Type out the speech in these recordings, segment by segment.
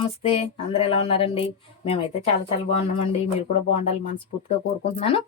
నమస్తే. అందరూ ఎలా ఉన్నారండి? మేమైతే చాలా చాలా బాగున్నామండి. మీరు కూడా బాగుండాలి మనస్ఫూర్తిగా కోరుకుంటున్నాను.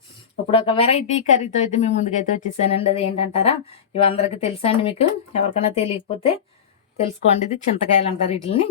ఇప్పుడు ఒక వెరైటీ కర్రీతో అయితే మీ ముందుకైతే వచ్చేసానండి. అది ఏంటంటారా? ఇవి అందరికీ తెలుసా అండి మీకు? ఎవరికైనా తెలియకపోతే తెలుసుకోండి. ఇది చింతకాయలు అంటారు వీటిని.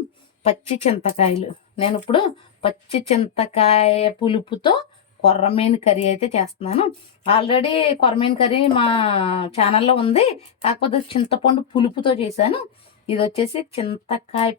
పచ్చి చింతకాయలు. నేను ఇప్పుడు పచ్చి చింతకాయ పులుపుతో కొర్రమీను కర్రీ అయితే చేస్తున్నాను. ఆల్రెడీ కొర్రమీను కర్రీ మా ఛానల్లో ఉంది. కాకపోతే చింతపండు పులుపుతో చేశాను. ఇది వచ్చేసి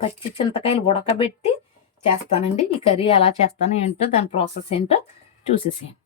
పచ్చి చింతకాయలు ఉడకబెట్టి చేస్తానండి. ఈ కర్రీ ఎలా చేస్తానో ఏంటో దాని ప్రాసెస్ ఏంటో చూసేసేయండి.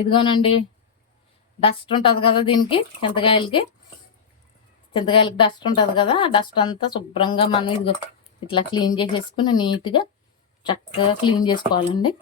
ఇదిగోనండి, డస్ట్ ఉంటుంది కదా దీనికి, చింతకాయలకి డస్ట్ ఉంటుంది కదా, ఆ డస్ట్ అంతా శుభ్రంగా మనం ఇదిగో ఇట్లా క్లీన్ చేసేసుకుని నీట్గా చక్కగా క్లీన్ చేసుకోవాలండి.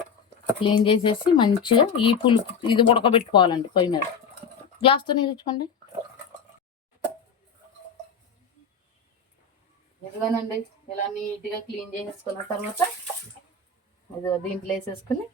క్లీన్ చేసేసి మంచిగా ఈ పులుపు ఇది ఉడకబెట్టుకోవాలండి. పొయ్యి మీద గ్లాస్తో నీళ్ళు ఇచ్చుకోండి. ఇదిగోనండి, ఇలా నీట్గా క్లీన్ చేసేసుకున్న తర్వాత ఇదిగో దీంట్లో వేసేసుకుని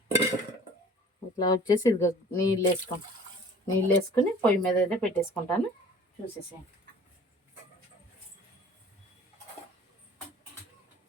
ఇట్లా వచ్చేసి ఇదిగో నీళ్ళు వేసుకుని పొయ్యి మీద అయితే పెట్టేసుకుంటాను. చూసేసేయండి.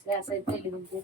గ్యాస్ అయితే వెలిగించి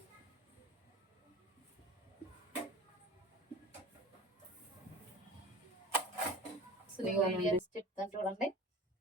చెప్తాను చూడండి.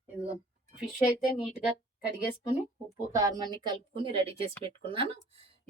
ఇదిగో ఫిష్ అయితే నీట్గా కడిగేసుకుని ఉప్పు కారం అన్ని కలుపుకుని రెడీ చేసి పెట్టుకున్నాను.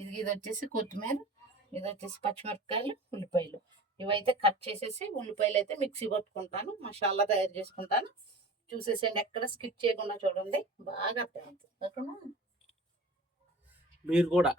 ఇది వచ్చేసి కొత్తిమీర, ఇది వచ్చేసి పచ్చిమిరపకాయలు, ఉల్లిపాయలు. ఇవైతే కట్ చేసేసి ఉల్లిపాయలు అయితే మిక్సీ కొట్టుకుంటాను, మసాలా తయారు చేసుకుంటాను. చూసేసేయండి, ఎక్కడ స్కిప్ చేయకుండా చూడండి, బాగా అర్థమవుతుంది. మీరు కూడా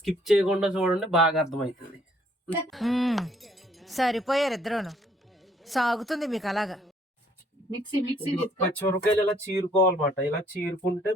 స్కిప్ చేయకుండా చూడండి, బాగా అర్థమవుతుంది. సరిపోయారు ఇద్దరును, సాగుతుంది మీకు అలాగా. మిక్సీ పచ్చిమిరపకాయలు ఇలా చీరుకోవాలన్నమాట. ఇలా చీరుకుంటే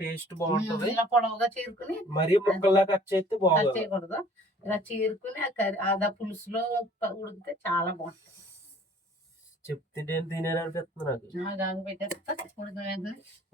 టేస్ట్ బాగుంటది. ఇలా పొడవుగా చీరుకుని మరీ ముక్కల్లా కట్ చేస్తే చేయకూడదు. ఇలా చీరుకుని ఆదా పులుసులో ఉడికితే చాలా బాగుంటుంది. చెప్తుంటే తినేయాలనిపిస్తుంది నాకు. పెట్టేస్తా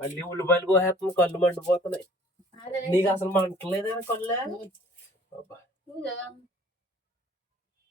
మళ్ళీ ఉల్లిపాయలు కోసేస్తుంది, కళ్ళు మండిపోతున్నాయి. నీకు అసలు మంటలేదా కళ్ళే?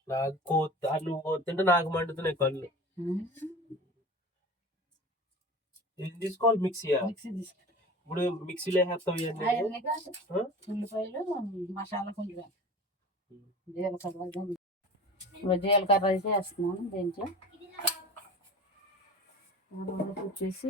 నాకు నువ్వు కోతుంటే నాకు మండుతున్నాయి కళ్ళు. ఏం తీసుకోవాలి? మిక్సీ ఇప్పుడు మిక్సీలో వేస్తావు ఉల్లిపాయలు, మసాలా కొంచెం జీలకర్ర అయితే వేస్తున్నాను. దీంట్లో వచ్చేసి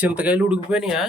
చింతకాయలు ఉడికిపోయినాయా?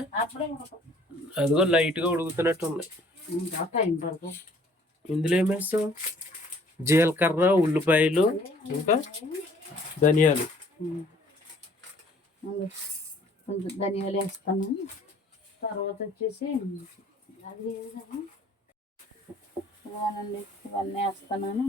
అదిగో లైట్ గా ఉడుకుతున్నట్టు ఉన్నాయి. ఇందులో ఏమేస్తావు? జీలకర్ర, ఉల్లిపాయలు, ఇంకా ధనియాలు. కొంచెం ధనియాలు వేస్తాను. తర్వాత వచ్చేసి అది ఇవ్వనండి, ఇవన్నీ వేస్తున్నాను.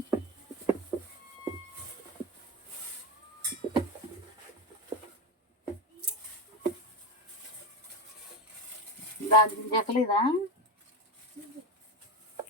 దాని చెక్కలేదా?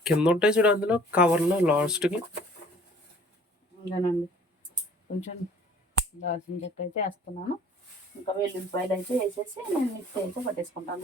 కింద ఉంటాయి చూడు, అందులో కవర్లో లాస్ట్ కి. ఇదేనండి, కొంచెం దాల్చిన చెక్క అయితే వేస్తున్నాను. ఇంకా వెల్లుల్లిపాయలు అయితే వేసేసి నేను మిక్సీ అయితే పట్టేసుకుంటాను.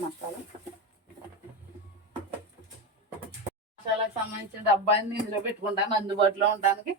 మసాలాకి సంబంధించిన డబ్బాని ఇందులో పెట్టుకుంటాను, అందుబాటులో ఉండడానికి.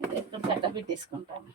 ఇక్కడ చెక్క పెట్టేసుకుంటాను.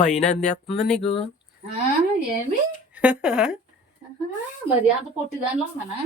పైన అందేస్తుంది నీకు ఏమి మరి అంత పొట్టి దానిలో ఉన్నానా?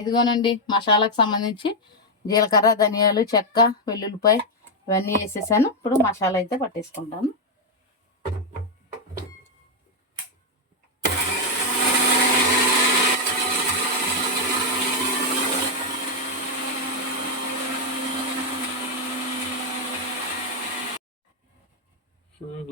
ఇదిగోనండి, మసాలాకు సంబంధించి జీలకర్ర, ధనియాలు, చెక్క, వెల్లుల్లిపాయ ఇవన్నీ వేసేసాను. ఇప్పుడు మసాలా అయితే పట్టేసుకుంటాను.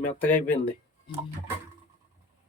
మెత్తగా అయిపోయింది.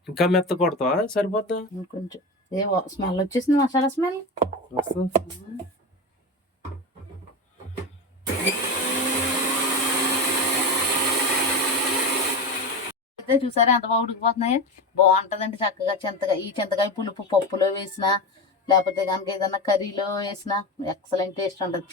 ఇంకా మెత్త కొడతావా? సరిపోతా? కొంచెం స్మెల్ వచ్చేసింది, మసాలా స్మెల్. అయితే చూసారా ఎంత బాగా ఉడికిపోతున్నాయో. బాగుంటుందండి చక్కగా. ఈ చింతకాయ పులుపు పప్పులో వేసినా, లేకపోతే కనుక ఏదన్నా కర్రీలో వేసినా ఎక్సలెంట్ టేస్ట్ ఉంటుంది.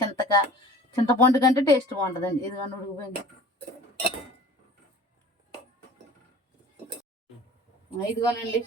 చింతపండు కంటే టేస్ట్ బాగుంటుందండి. ఇది కానీ ఉడికిపోయింది. ఇదిగోనండి,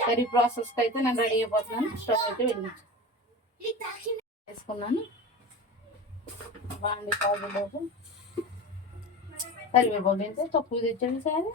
కర్రీ ప్రాసెస్కి అయితే నేను రెడీ అయిపోతున్నాను. స్టవ్ అయితే వేసుకున్నాను. బాగుంది. కాజులోపు కరివేపాకు అయితే తక్కువ తెచ్చండి సార్.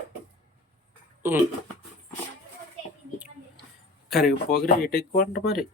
కరివేపాకు రేట్ ఎక్కువ అంట మరి.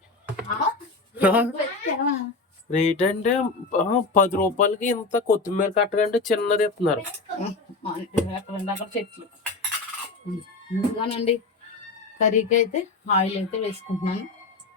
రేట్ అంటే 10 రూపాయలకి ఇంత కొత్తిమీర కట్టకంటే చిన్నది ఇస్తున్నారు. అక్కడ చెట్లు ముందుగానండి. కర్రీకి అయితే ఆయిల్ అయితే వేసుకుంటున్నాను.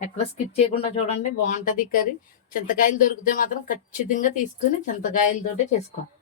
ఎక్కడ స్కిప్ చేయకుండా చూడండి, బాగుంటుంది కర్రీ. చింతకాయలు దొరికితే మాత్రం ఖచ్చితంగా తీసుకుని చింతకాయలతోటే చేసుకోండి.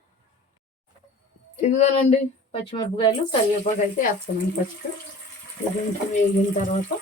ఇదిగోనండి పచ్చిమిరపకాయలు కరివేపాకు అయితే వేస్తున్నాను. ఫస్ట్ కొంచెం వేగిన తర్వాత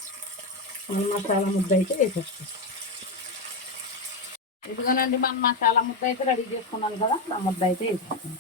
మన మసాలా ముద్ద అయితే వేసేస్తాం. ఇదిగోనండి మన మసాలా ముద్ద అయితే రెడీ చేసుకున్నాను కదా, ఆ ముద్ద అయితే వేసేస్తాం.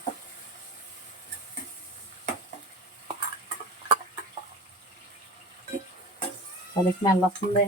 అది స్మెల్ వస్తుంది.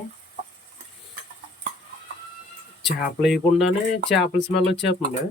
చేపలు వేయకుండానే చేపల స్మెల్ వచ్చేస్తుంది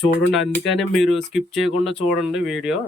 చూడండి. అందుకనే మీరు స్కిప్ చేయకుండా చూడండి, వీడియో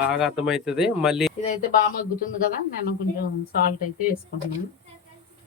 బాగా అర్థమవుతుంది. మళ్ళీ ఇదైతే బాగా మగ్గుతుంది కదా, నేను కొంచెం సాల్ట్ అయితే వేసుకుంటున్నాను.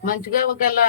మంచిగా ఒకవేళ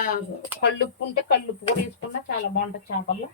కళ్ళుప్పు ఉంటే కళ్ళుప్పు కూడా వేసుకున్నా చాలా బాగుంటుంది చేపల్లో.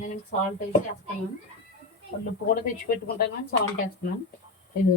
నేను సాల్ట్ అయితే వేస్తున్నాను. కళ్ళుప్పు కూడా తెచ్చి పెట్టుకుంటాను కానీ సాల్ట్ వేస్తున్నాను. ఇది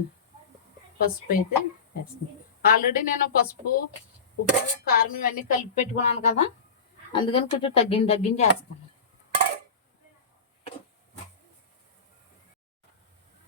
పసుపు అయితే వేస్తున్నాను. ఆల్రెడీ నేను పసుపు, ఉప్పు, కారం ఇవన్నీ కలిపి పెట్టుకున్నాను కదా, అందుకని కొంచెం తగ్గించి వేస్తాను.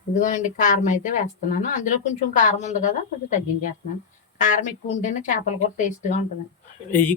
ఇదిగోనండి కారం అయితే వేస్తున్నాను. అందులో కొంచెం కారం ఉంది కదా, కొంచెం తగ్గించేస్తున్నాను. కారం ఎక్కువ ఉంటేనే చేపలు కూడా టేస్ట్గా ఉంటుంది.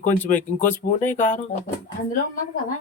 కొంచెం ఇంకో స్పూన్ కారం అందులో ఉన్నది కదా,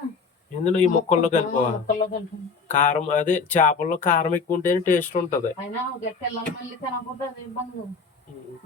ఇందులో ఈ ముక్కల్లో కలుపుకోవాలి. కారం అదే చేపల్లో కారం ఎక్కువ ఉంటేనే టేస్ట్ ఉంటది. అయినా పిల్లలు మళ్ళీ తినకపోతే అదే ఇబ్బంది.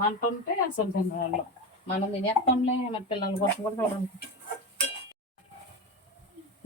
మంట ఉంటే అసలు తినవాళ్ళు, మనం తినేస్తాంలే, మరి పిల్లల కోసం కూడా చూడండి.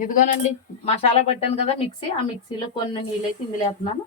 ఇదిగోనండి మసాలా పట్టాను కదా మిక్సీ, ఆ మిక్సీలో కొన్ని నీళ్ళు అయితే ఇందులో వేస్తున్నాను.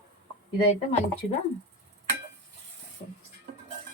ఇదైతే మంచిగా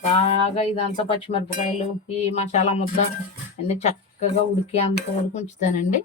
బాగా ఇదంతా పచ్చిమిరపకాయలు ఈ మసాలా ముద్ద అన్ని చక్కగా ఉడికి అంతవరకు ఉంచుతానండి.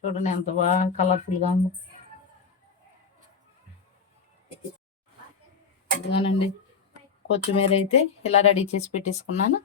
చూడండి ఎంత బాగా కలర్ఫుల్గా ఉంది. ఇదిగోనండి కొత్తిమీర అయితే ఇలా రెడీ చేసి పెట్టేసుకున్నాను.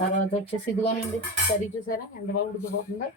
తర్వాత వచ్చేసి ఇదిగోనండి కర్రీ చూసారా ఎంత బాగా ఉడికిపోతుందో.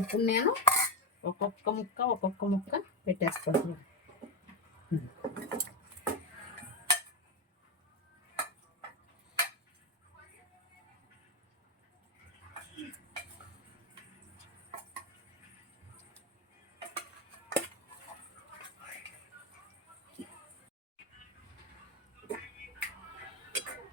ఇప్పుడు నేను ఒక్కొక్క ముక్క పెట్టేస్తాను.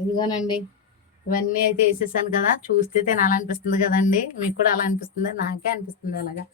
ఇదిగోనండి ఇవన్నీ అయితే వేసేసాను కదా, చూస్తే తినాలనిపిస్తుంది కదండి. మీకు కూడా అలా అనిపిస్తుంది, నాకే అనిపిస్తుంది అలాగా.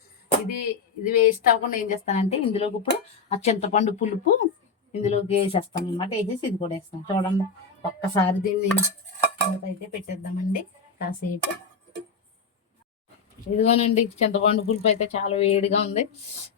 ఇది వేస్ట్ అవ్వకుండా ఏం చేస్తానంటే ఇందులోకి ఇప్పుడు ఆ చింతపండు పులుపు ఇందులోకి వేసేస్తాను అనమాట. వేసేసి ఇది కూడా వేస్తాను. చూడండి ఒక్కసారి దీన్ని అయితే పెట్టేద్దామండి కాసేపు. ఇదిగోనండి చింతపండు పులుపు అయితే చాలా వేడిగా ఉంది,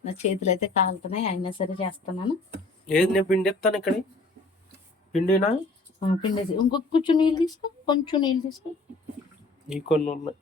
నా చేతులు అయితే కాలుతున్నాయి, అయినా సరే చేస్తున్నాను. ఏది పిండి ఎత్తాను ఇక్కడ పిండినా పిండేసి కొంచెం నీళ్ళు తీసుకో కొన్ని ఉన్నాయి.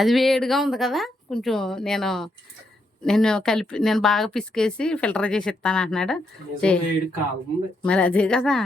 అది వేడిగా ఉంది కదా, కొంచెం నేను బాగా పిసికేసి ఫిల్టర్ చేసి ఇస్తాను అంటున్నాడు. మరి అదే కదా,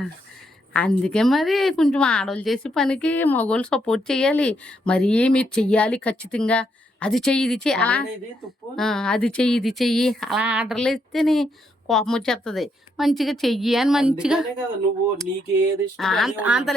అందుకే మరి కొంచెం ఆడవాళ్ళు చేసే పనికి మగవాళ్ళు సపోర్ట్ చేయాలి. మరీ మీరు చెయ్యాలి ఖచ్చితంగా, అది చెయ్యి ఇది చెయ్యి అలా, అది చెయ్యి ఇది చెయ్యి అలా ఆర్డర్లు ఇస్తేనే కోపం వచ్చేస్తుంది. మంచిగా చెయ్యి అని మంచిగా అంత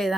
లేదు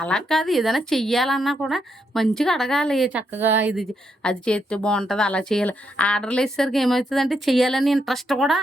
అలా కాదు. ఏదైనా చెయ్యాలన్నా కూడా మంచిగా అడగాలి చక్కగా, ఇది అది చేస్తే బాగుంటుంది అలా చేయాలి. ఆర్డర్లు వేసేసరికి ఏమవుతుంది అంటే చెయ్యాలని ఇంట్రెస్ట్ కూడా,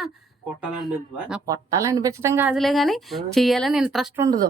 కొట్టాలనిపించడం కాదులే కానీ చెయ్యాలని ఇంట్రెస్ట్ ఉండదు.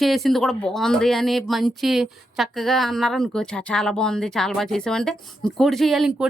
చేసింది కూడా బాగుంది అని మంచి చక్కగా అన్నారు అనుకో, చాలా బాగుంది చాలా బాగా చేసామంటే ఇంకోటి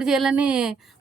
చేయాలని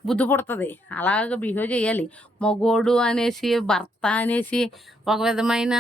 బుద్ధి పుడుతుంది. అలాగ బిహేవ్ చేయాలి. మగోడు అనేసి భర్త అనేసి ఒక విధమైన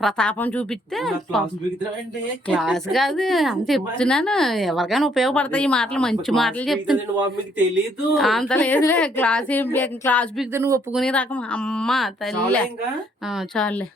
ప్రతాపం చూపిస్తే క్లాస్ కాదు అని చెప్తున్నాను. ఎవరికైనా ఉపయోగపడతాయి ఈ మాటలు, మంచి మాటలు చెప్తున్నా. అంత లేదులే, క్లాస్ బిగితే నువ్వు ఒప్పుకునే రకం అమ్మ తల్లి. చాలులే.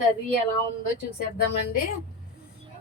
కర్రీ ఎలా ఉందో చూసేద్దామండి.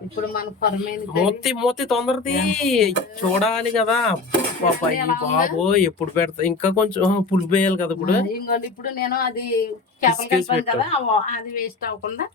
ఇప్పుడు మన మూతి తొందరది చూడాలి కదా బాబు, ఎప్పుడు పెడతా ఇంకా కొంచెం పులుపు వేయాలి కదా. ఇప్పుడు నేను అది చేపలు కలిపాను కదా, అది వేస్ట్ అవ్వకుండా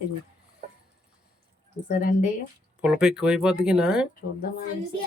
చూసారండి పులప ఎక్కువైపోద్దికినా చూద్దామా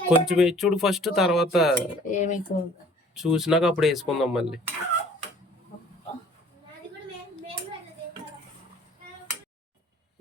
కొంచెం వేసి చూడు ఫస్ట్, తర్వాత ఏమి చూసినాక అప్పుడు వేసుకుందాం మళ్ళీ.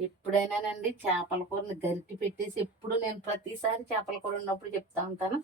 ఎప్పుడైనానండి చేపల కూరని గరిటి పెట్టేసి, ఎప్పుడు నేను ప్రతిసారి చేపల కూర ఉన్నప్పుడు చెప్తా ఉంటాను,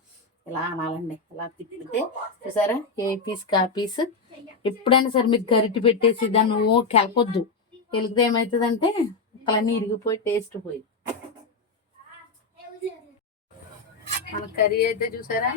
ఇలా అనాలండి. ఇలా తిప్పితే చూసారా ఏ పీస్ కా పీస్. ఎప్పుడైనా సరే మీకు గరిటి పెట్టేసి దాన్ని కెలపొద్దు. కెలిగితే ఏమవుతుందంటే అలా ఇరిగిపోయి టేస్ట్ పోయి. మన కర్రీ అయితే చూసారా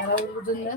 ఎలా ఉడుకుతుందో.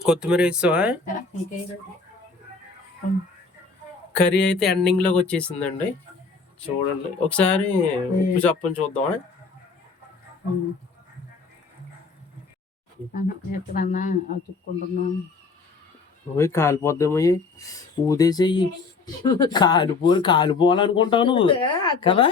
కొత్తిమీర వేస్తావా? ఇంకా కర్రీ అయితే ఎండింగ్ లోకి వచ్చేసిందండి. చూడండి ఒకసారి ఉప్పు చెప్పని చూద్దామా? ఎక్కడన్నా చుక్కుంటున్నా కాలిపోద్దామయ్యి, ఊదేసేయి. కాలిపోవాలనుకుంటావు నువ్వు కదా,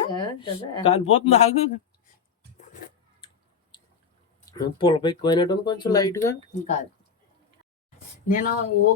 కాలిపోతుంది. ఆగు, పులప ఎక్కువైనట్టు కొంచెం లైట్ గా. ఇంకా నేను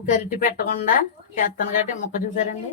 గరిటి పెట్టకుండా చేస్తాను కాబట్టి ముక్క చూసారండి.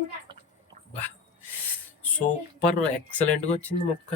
సూపర్ ఎక్సలెంట్ గా వచ్చింది ముక్క.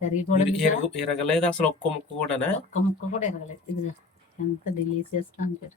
కర్రీ కూడా ఇరగలేదు అసలు, ఒక్క ముక్క కూడా. ఒక్క ముక్క కూడా ఇరగలేదు. ఇది ఎంత డిలీషియస్ గా ఉంటుంది.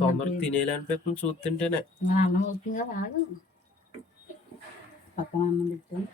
తొందరగా తినేయాలనిపిస్తుంది చూస్తుంటేనే. మన అన్నం అవుతుంది కదా, ఆగు. పక్కన అన్నం పెట్టాను.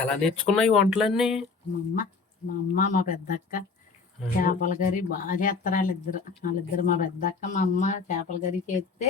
ఎలా నేర్చుకున్నాయి వంటలన్నీ? మా అమ్మ మా పెద్దక్క చేపల కర్రీ బాగా చేస్తారు. వాళ్ళిద్దరు మా పెద్దక్క మా అమ్మ చేపల కర్రీ చేస్తే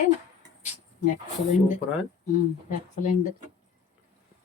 ఎక్సలెంట్. ఎక్సలెంట్.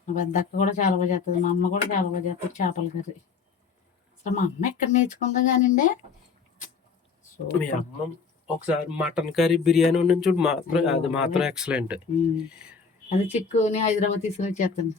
మా పెద్దక్క కూడా చాలా బాగా చేస్తుంది, మా అమ్మ కూడా చాలా బాగా చేస్తుంది చేపల కర్రీ. అసలు మా అమ్మ ఎక్కడ నేర్చుకుందా కానిండే. మీ అమ్మ ఒకసారి మటన్ కర్రీ బిర్యానీ ఉండి చూడు, మాత్రం అది మాత్రం ఎక్సలెంట్. అది చిక్కుని హైదరాబాద్ తీసుకుని వచ్చేస్తాను.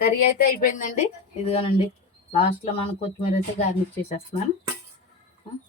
కర్రీ అయితే అయిపోయిందండి. ఇదిగోనండి లాస్ట్ లో మనం కొత్తిమీర అయితే గార్నిష్ చేసేస్తున్నాను.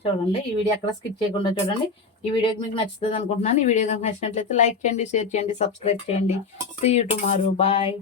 చూడండి ఈ వీడియో ఎక్కడ స్కిప్ చేయకుండా చూడండి. ఈ వీడియోకి మీకు నచ్చుతుంది అనుకుంటున్నాను. ఈ వీడియో కనుక నచ్చినట్లయితే లైక్ చేయండి, షేర్ చేయండి, సబ్స్క్రైబ్ చేయండి. See you tomorrow, bye.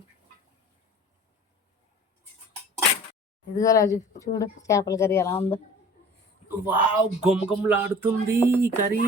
ఇదిగో రాజు చూడు చేపల కర్రీ ఎలా ఉందో. వావ్, గుమగుమలాడుతుంది ఈ కర్రీ.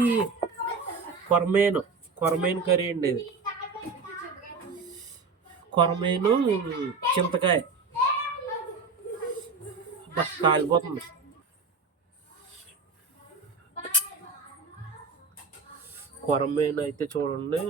కొరమేను కర్రీ అండి ఇది. కొరమేను చింతకాయ కాలిపోతుంది. కొరమేను అయితే చూడండి,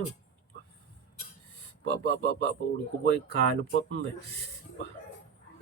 బాబా బాబా ఉడికిపోయి కాలిపోతుంది.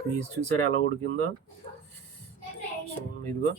పీస్ చూసారు ఎలా ఉడికిందో. చూడండి ఇదిగో.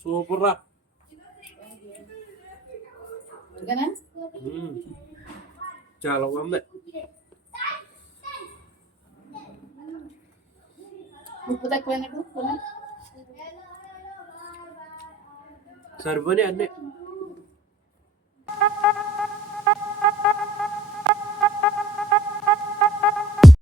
సూపర్ రా. చాలా బాగుంది. ఉప్పు తక్కువైనట్టు సరిపోయి అన్నీ.